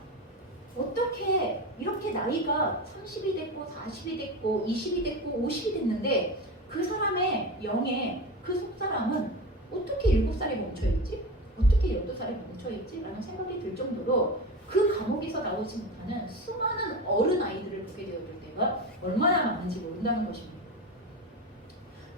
어떻게 이렇게 나이가 30이 됐고 40이 됐고 20이 됐고 50이 됐는데 그 사람의 영에 그 속사람은 어떻게 7살에 멈춰있지? 어떻게 12살에 멈춰있지? 라는 생각이 들 정도로 그 감옥에서 나오지 못하는 수많은 어른 아이들을 보게 되어질 때가 얼마나 많은지 모른다는 것입니다.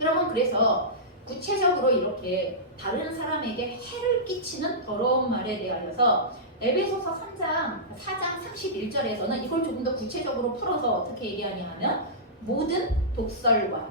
여러분, 그래서 구체적으로 이렇게 다른 사람에게 해를 끼치는 더러운 말에 대하여서 에베소서 4장 31절에서는 이걸 조금 더 구체적으로 풀어서 어떻게 얘기하냐 하면, 모든 독설과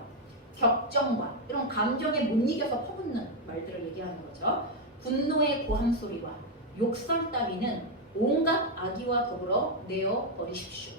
격정과 이런 감정에 못 이겨서 퍼붓는 말들을 얘기하는 거죠. 분노의 고함소리와 욕설 따위는 온갖 악의와 더불어 내어 버리십시오.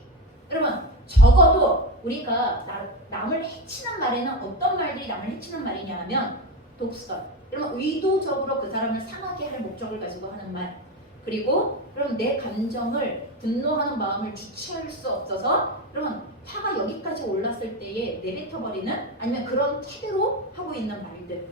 여러분, 적어도 우리가 남을 해치는 말에는 어떤 말들이 남을 해치는 말이냐 하면 독설, 여러분, 의도적으로 그 사람을 상하게 할 목적을 가지고 하는 말, 그리고 그럼 내 감정을, 분노하는 마음을 주체할 수 없어서 여러분 화가 여기까지 올랐을 때에 내뱉어버리는, 아니면 그런 태도로 하고 있는 말들,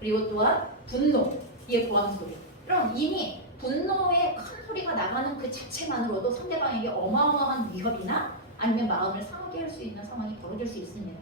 그리고 또한 분노의 고함소리. 그럼 이미 분노의 큰 소리가 나가는 그 자체만으로도 상대방에게 어마어마한 위협이나 아니면 마음을 상하게 할 수 있는 상황이 벌어질 수 있습니다.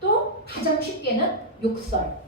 또 가장 쉽게는 욕설.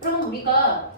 그러면 우리가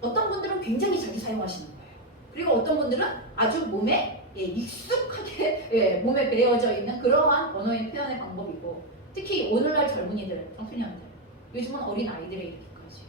어떤 분들은 굉장히 자주 사용하시는 거예요. 그리고 어떤 분들은 아주 몸에 익숙하게 몸에 배어져 있는 그러한 언어의 표현의 방법이고, 특히 오늘날 젊은이들, 청소년들, 요즘은 어린 아이들에 이르기까지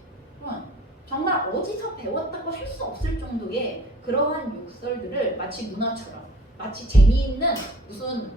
정말 어디서 배웠다고 할 수 없을 정도의 그러한 욕설들을 마치 문화처럼, 마치 재미있는 무슨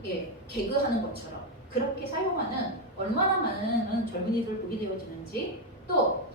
개그하는 것처럼 그렇게 사용하는 얼마나 많은 젊은이들을 보게 되어지는지. 또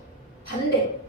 반대,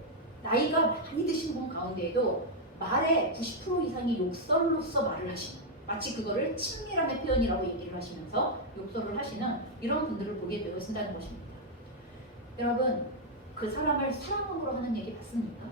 나이가 많이 드신 분 가운데에도 말의 90% 이상이 욕설로서 말을 하시는, 마치 그거를 친밀함의 표현이라고 얘기를 하시면서 욕설을 하시는 이런 분들을 보게 되어진다는 것입니다. 여러분, 그 사람을 사랑함으로 하는 얘기 맞습니까?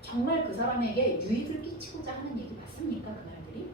정말 그 사람에게 유익을 끼치고자 하는 얘기 맞습니까? 그 말들이?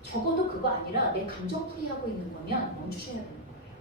적어도 그거 아니라 내 감정풀이하고 있는 거면 멈추셔야 되는 거예요.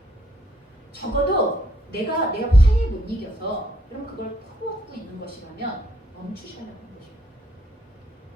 적어도 내가 화에 못 이겨서 그럼 그걸 퍼붓고 있는 것이라면 멈추셔야 하는 것입니다.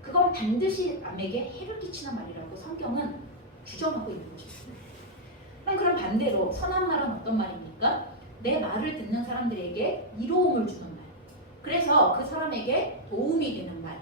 그건 반드시 남에게 해를 끼치는 말이라고 성경은 규정하고 있는 것입니다. 그럼 반대로 선한 말은 어떤 말입니까? 내 말을 듣는 사람들에게 이로움을 주는 말, 그래서 그 사람에게 도움이 되는 말,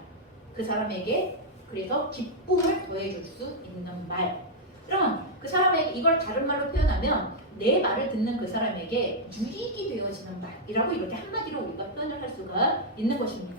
그 사람에게 그래서 기쁨을 더해줄 수 있는 말. 그러면 그 사람에게, 이걸 다른 말로 표현하면 내 말을 듣는 그 사람에게 유익이 되어지는 말이라고 이렇게 한마디로 우리가 표현을 할 수가 있는 것입니다.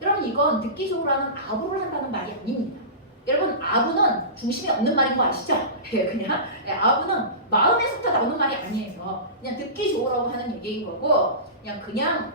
여러분, 이건 듣기 좋으로 하는 아부를 한다는 말이 아닙니다. 여러분, 아부는 중심이 없는 말인 거 아시죠? 그냥 아부는 마음에서부터 나오는 말이 아니에요. 그냥 듣기 좋으라고 하는 얘기인 거고, 그냥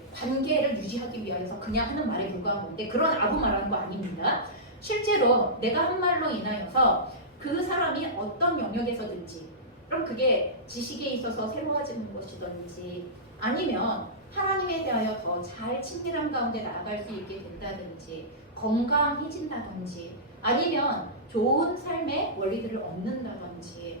관계를 유지하기 위해서 그냥 하는 말에 불과한 건데, 그런 아부 말하는 거 아닙니다. 실제로 내가 한 말로 인하여서 그 사람이 어떤 영역에서든지, 그럼 그게 지식에 있어서 새로워지는 것이든지, 아니면 하나님에 대하여 더 잘 친밀한 가운데 나아갈 수 있게 된다든지, 건강해진다든지, 아니면 좋은 삶의 원리들을 얻는다든지,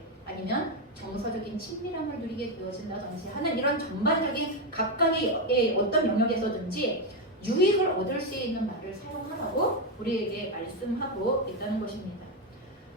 아니면 정서적인 친밀함을 누리게 되어진다든지 하는 이런 전반적인 각각의 어떤 영역에서든지 유익을 얻을 수 있는 말을 사용하라고 우리에게 말씀하고 있다는 것입니다.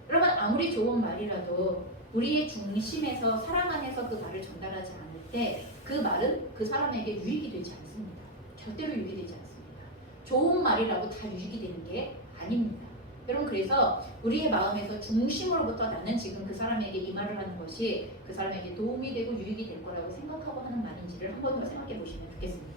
여러분, 아무리 좋은 말이라도 우리의 중심에서, 사랑 안에서 그 말을 전달하지 않을 때 그 말은 그 사람에게 유익이 되지 않습니다. 절대로 유익이 되지 않습니다. 좋은 말이라고 다 유익이 되는 게 아닙니다. 여러분 그래서 우리의 마음에서 중심으로부터 나는 지금 그 사람에게 이 말을 하는 것이 그 사람에게 도움이 되고 유익이 될 거라고 생각하고 하는 말인지를 한 번 더 생각해 보시면 좋겠습니다.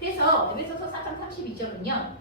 그래서 에베소서 4장 32절은요.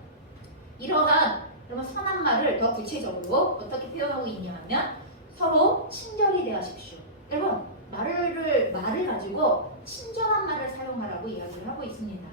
이러한 여러분 선한 말을 더 구체적으로 어떻게 표현하고 있냐 하면 서로 친절히 대하십시오. 여러분 말을 가지고 친절한 말을 사용하라고 이야기를 하고 있습니다.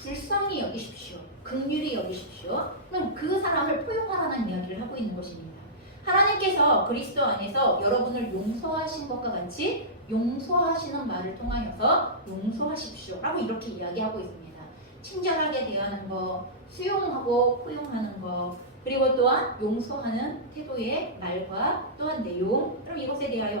불쌍히 여기십시오. 긍휼히 여기십시오. 그럼 그 사람을 포용하라는 이야기를 하고 있는 것입니다. 하나님께서 그리스도 안에서 여러분을 용서하신 것과 같이 용서하시는 말을 통하여서 용서하십시오 라고 이렇게 이야기하고 있습니다. 친절하게 대하는 것, 수용하고 포용하는 것, 그리고 또한 용서하는 태도의 말과 또한 내용, 그럼 이것에 대하여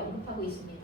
언급하고 있습니다.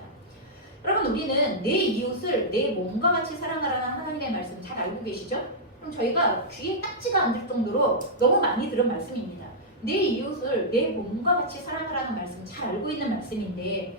여러분 우리는 내 이웃을 내 몸과 같이 사랑하라는 하나님의 말씀 잘 알고 계시죠? 그럼 저희가 귀에 딱지가 안 들 정도로 너무 많이 들은 말씀입니다. 내 이웃을 내 몸과 같이 사랑하라는 말씀 잘 알고 있는 말씀인데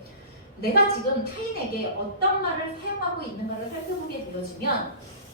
내가 지금 타인에게 어떤 말을 사용하고 있는가를 살펴보게 되어지면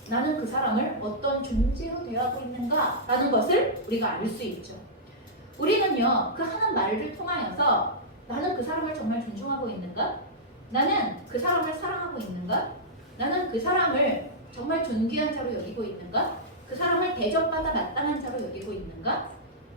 나는 그 사람을 어떤 존재로 대하고 있는가라는 것을 우리가 알 수 있죠. 우리는요 그 하는 말을 통하여서 나는 그 사람을 정말 존중하고 있는가? 나는 그 사람을 사랑하고 있는가? 나는 그 사람을 정말 존귀한 자로 여기고 있는가? 그 사람을 대접받아 마땅한 자로 여기고 있는가?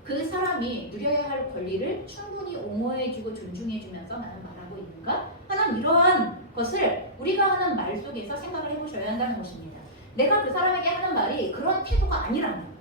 그 사람이 누려야 할 권리를 충분히 옹호해주고 존중해주면서 나는 말하고 있는가? 하는 이러한 것을 우리가 하는 말 속에서 생각을 해보셔야 한다는 것입니다. 내가 그 사람에게 하는 말이 그런 태도가 아니라면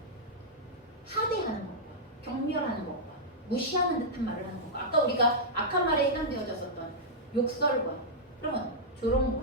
하대하는 것과 경멸하는 것과 무시하는 듯한 말을 하는 것과 아까 우리가 악한 말에 해당되어졌었던 욕설과 그러면 조롱과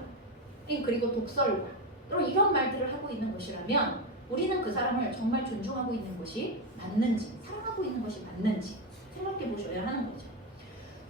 그리고 독설과 그럼 이런 말들을 하고 있는 것이라면 우리는 그 사람을 정말 존중하고 있는 것이 맞는지 사랑하고 있는 것이 맞는지 생각해 보셔야 하는 거죠.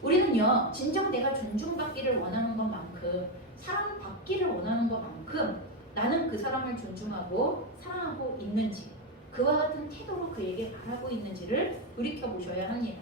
우리는요 진정 내가 존중받기를 원하는 것만큼 사랑받기를 원하는 것만큼 나는 그 사람을 존중하고 사랑하고 있는지 그와 같은 태도로 그에게 말하고 있는지를 돌이켜보셔야 합니다.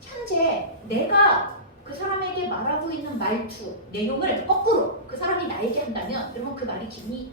현재 내가 그 사람에게 말하고 있는 말투, 내용을 거꾸로 그 사람이 나에게 한다면 여러분 그 말이 기분이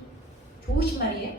좋으신 말이에요?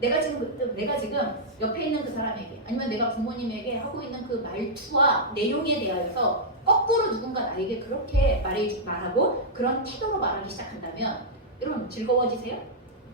내가 지금 옆에 있는 그 사람에게 아니면 내가 부모님에게 하고 있는 그 말투와 내용에 대하여서 거꾸로 누군가 나에게 그렇게 말하고 그런 태도로 말하기 시작한다면 여러분 즐거워지세요?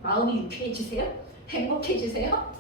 마음이 유쾌해지세요? 행복해지세요?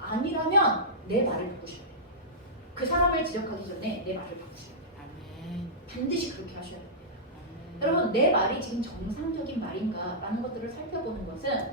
아니라면 내 말을 바꾸셔야 돼요. 그 사람을 지적하기 전에 내 말을 바꾸셔야 돼요. 반드시 그렇게 하셔야 됩니다. 여러분 내 말이 지금 정상적인 말인가 라는 것들을 살펴보는 것은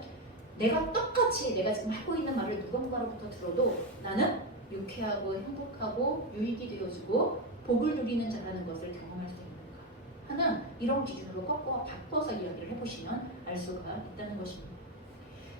내가 똑같이 내가 지금 하고 있는 말을 누군가로부터 들어도 나는 유쾌하고 행복하고 유익이 되어지고 복을 누리는 자라는 것을 경험할 수 있는가 하는 이런 기준으로 바꿔서 이야기를 해보시면 알 수가 있다는 것입니다.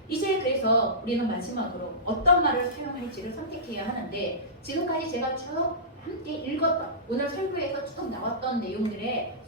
이제 그래서 우리는 마지막으로 어떤 말을 사용할지를 선택해야 하는데 지금까지 제가 쭉 함께 읽었던 오늘 설교에서 쭉 나왔던 내용들의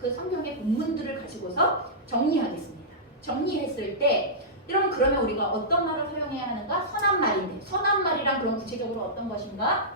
그 성경의 본문들을 가지고서 정리하겠습니다. 정리했을 때 여러분 그러면 우리가 어떤 말을 사용해야 하는가? 선한 말인데 선한 말이란 그럼 구체적으로 어떤 것인가?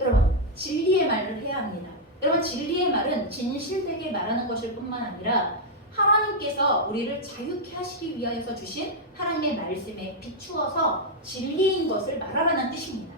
여러분 진리의 말을 해야 합니다. 여러분 진리의 말은 진실되게 말하는 것일 뿐만 아니라 하나님께서 우리를 자유케 하시기 위하여서 주신 하나님의 말씀에 비추어서 진리인 것을 말하라는 뜻입니다.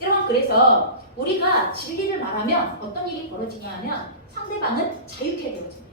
여러분 그래서 우리가 진리를 말하면 어떤 일이 벌어지냐 하면 상대방은 자유케 되어집니다.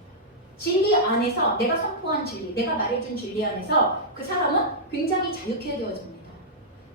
진리 안에서 내가 선포한 진리, 내가 말해준 진리 안에서 그 사람은 굉장히 자유케 되어집니다.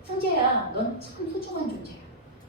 성재야, 넌 참 소중한 존재야.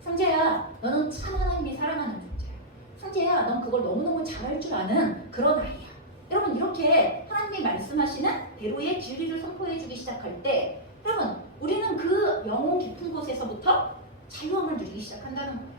성재야, 너는 참 하나님이 사랑하는 존재야. 성재야, 넌 그걸 너무너무 잘할 줄 아는 그런 아이야. 여러분 이렇게 하나님이 말씀하시는 대로의 진리를 선포해주기 시작할 때 여러분 우리는 그 영혼 깊은 곳에서부터 자유함을 누리기 시작한다는 거예요.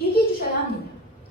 얘기해 주셔야 합니다.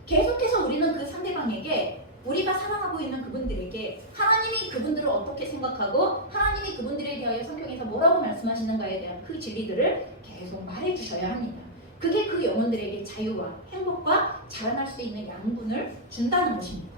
계속해서 우리는 그 상대방에게 우리가 사랑하고 있는 그분들에게 하나님이 그분들을 어떻게 생각하고 하나님이 그분들에 대하여 성경에서 뭐라고 말씀하시는가에 대한 그 진리들을 계속 말해 주셔야 합니다. 그게 그 영혼들에게 자유와 행복과 자라날 수 있는 양분을 준다는 것입니다.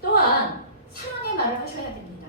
또한 사랑의 말을 하셔야 됩니다.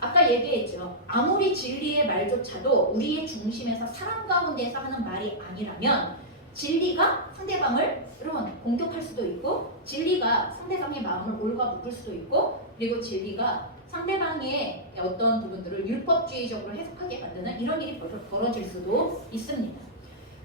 아까 얘기했죠. 아무리 진리의 말조차도 우리의 중심에서 사랑 가운데서 하는 말이 아니라면 진리가 상대방을 여러분 공격할 수도 있고 진리가 상대방의 마음을 올가 묶을 수도 있고 그리고 진리가 상대방의 어떤 부분들을 율법주의적으로 해석하게 만드는 이런 일이 벌어질 수도 있습니다.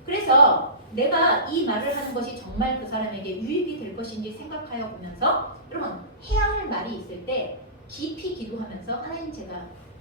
그래서 내가 이 말을 하는 것이 정말 그 사람에게 유익이 될 것인지 생각하여 보면서 여러분 해야 할 말이 있을 때 깊이 기도하면서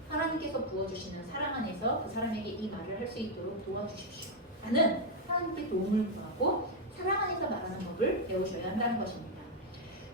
하나님께서 부어주시는 사랑 안에서 그 사람에게 이 말을 할 수 있도록 도와주십시오. 라는 하나님께 도움을 구하고 사랑 안에서 말하는 법을 배우셔야 한다는 것입니다.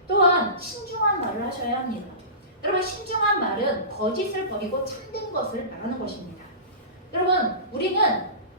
또한 신중한 말을 하셔야 합니다. 여러분 신중한 말은 거짓을 버리고 참된 것을 말하는 것입니다. 여러분 우리는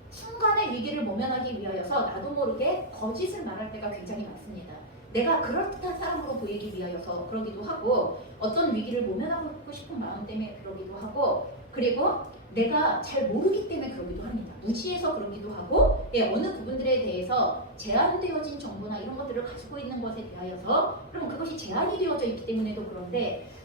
순간의 위기를 모면하기 위하여서 나도 모르게 거짓을 말할 때가 굉장히 많습니다. 내가 그럴듯한 사람으로 보이기 위하여서 그러기도 하고 어떤 위기를 모면하고 싶은 마음 때문에 그러기도 하고 그리고 내가 잘 모르기 때문에 그러기도 합니다. 무지해서 그러기도 하고 어느 부분들에 대해서 제한되어진 정보나 이런 것들을 가지고 있는 것에 대하여서 그럼 그것이 제한이 되어져 있기 때문에도 그런데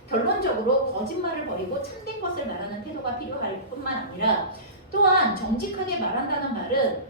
결론적으로 거짓말을 버리고 참된 것을 말하는 태도가 필요할 뿐만 아니라 또한 정직하게 말한다는 말은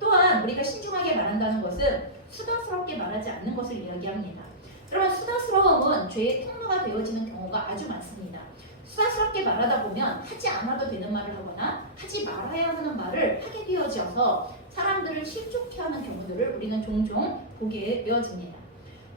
또한 우리가 신중하게 말한다는 것은 수다스럽게 말하지 않는 것을 이야기합니다. 여러분 수다스러움은 죄의 통로가 되어지는 경우가 아주 많습니다. 수다스럽게 말하다 보면 하지 않아도 되는 말을 하거나 하지 말아야 하는 말을 하게 되어져서 사람들을 실족해 하는 경우들을 우리는 종종 보게 되어집니다.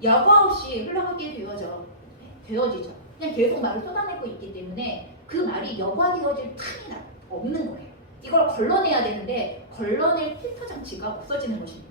여과 없이 흘러가게 되어지죠. 그냥 계속 말을 쏟아내고 있기 때문에 그 말이 여과되어질 틈이 없는 거예요. 이걸 걸러내야 되는데 걸러낼 필터 장치가 없어지는 것입니다.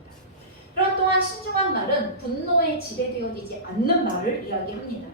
그런 또한 신중한 말은 분노에 지배되어지지 않는 말을 이야기합니다.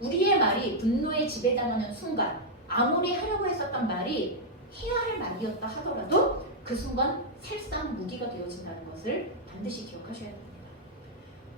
우리의 말이 분노에 지배당하는 순간 아무리 하려고 했었던 말이 해야 할 말이었다 하더라도 그 순간 살상 무기가 되어진다는 것을 반드시 기억하셔야 됩니다.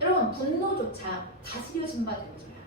여러분 분노조차 다스려진 바 되어져야 합니다.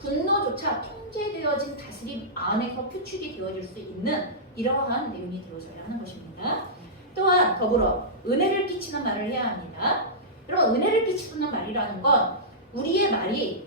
분노조차 통제되어진 다스림 안에서 표출이 되어질 수 있는 이러한 내용이 되어져야 하는 것입니다. 또한 더불어 은혜를 끼치는 말을 해야 합니다. 여러분 은혜를 끼치는 말이라는 건 우리의 말이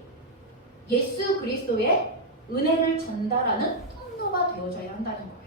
예수 그리스도의 은혜를 전달하는 통로가 되어져야 한다는 거예요.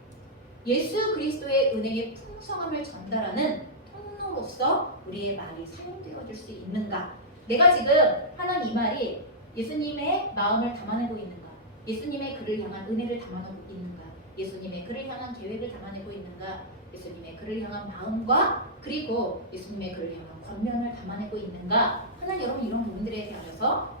예수 그리스도의 은혜의 풍성함을 전달하는 통로로서 우리의 말이 사용되어질 수 있는가? 내가 지금 하는 이 말이 예수님의 마음을 담아내고 있는가? 예수님의 그를 향한 은혜를 담아내고 있는가? 예수님의 그를 향한 계획을 담아내고 있는가? 예수님의 그를 향한 마음과 그리고 예수님의 그를 향한 권면을 담아내고 있는가 하는 여러분 이런 부분들에 대하여서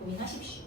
고민하십시오.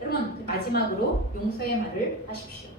여러분 마지막으로 용서의 말을 하십시오.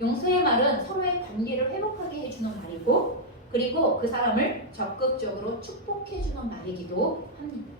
용서의 말은 서로의 관계를 회복하게 해주는 말이고 그리고 그 사람을 적극적으로 축복해주는 말이기도 합니다.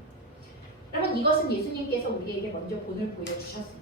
여러분 이것은 예수님께서 우리에게 먼저 본을 보여주셨습니다.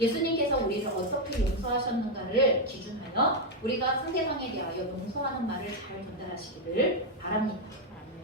예수님께서 우리를 어떻게 용서하셨는가를 기준하여 우리가 상대방에 대하여 용서하는 말을 잘 전달하시기를 바랍니다.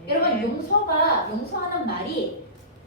여러분 용서하는 말이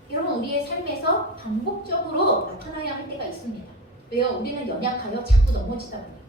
여러분 우리의 삶에서 반복적으로 나타나야 할 때가 있습니다. 왜요? 우리는 연약하여 자꾸 넘어지다 보니까.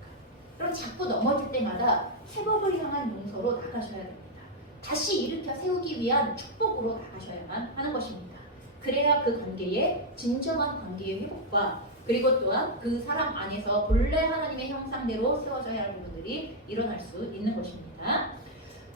그럼 자꾸 넘어질 때마다 회복을 향한 용서로 나가셔야 됩니다. 다시 일으켜 세우기 위한 축복으로 나가셔야만 하는 것입니다. 그래야 그 관계의 진정한 관계의 회복과 그리고 또한 그 사람 안에서 본래 하나님의 형상대로 세워져야 할 부분들이 일어날 수 있는 것입니다.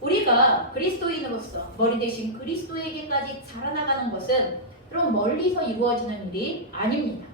우리가 그리스도인으로서 머리 대신 그리스도에게까지 자라나가는 것은 여러분 멀리서 이루어지는 일이 아닙니다.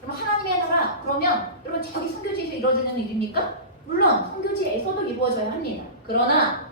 그럼 하나님의 나라 그러면 여러분 저기 선교지에서 이루어지는 일입니까? 물론 선교지에서도 이루어져야 합니다. 그러나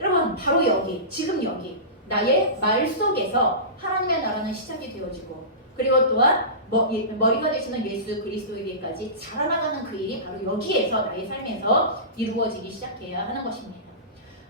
여러분 바로 여기 지금 여기 나의 말 속에서 하나님의 나라는 시작이 되어지고 그리고 또한 머리가 되시는 예수 그리스도에게까지 자라나가는 그 일이 바로 여기에서 나의 삶에서 이루어지기 시작해야 하는 것입니다.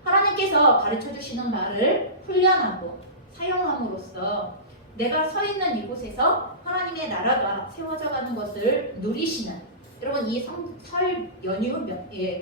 하나님께서 가르쳐 주시는 말을 훈련하고 사용함으로써 내가 서 있는 이곳에서 하나님의 나라가 세워져 가는 것을 누리시는 여러분 이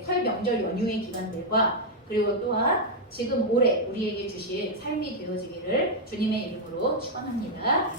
설 명절 연휴의 기간들과 그리고 또한 지금 올해 우리에게 주신 삶이 되어지기를 주님의 이름으로 축원합니다.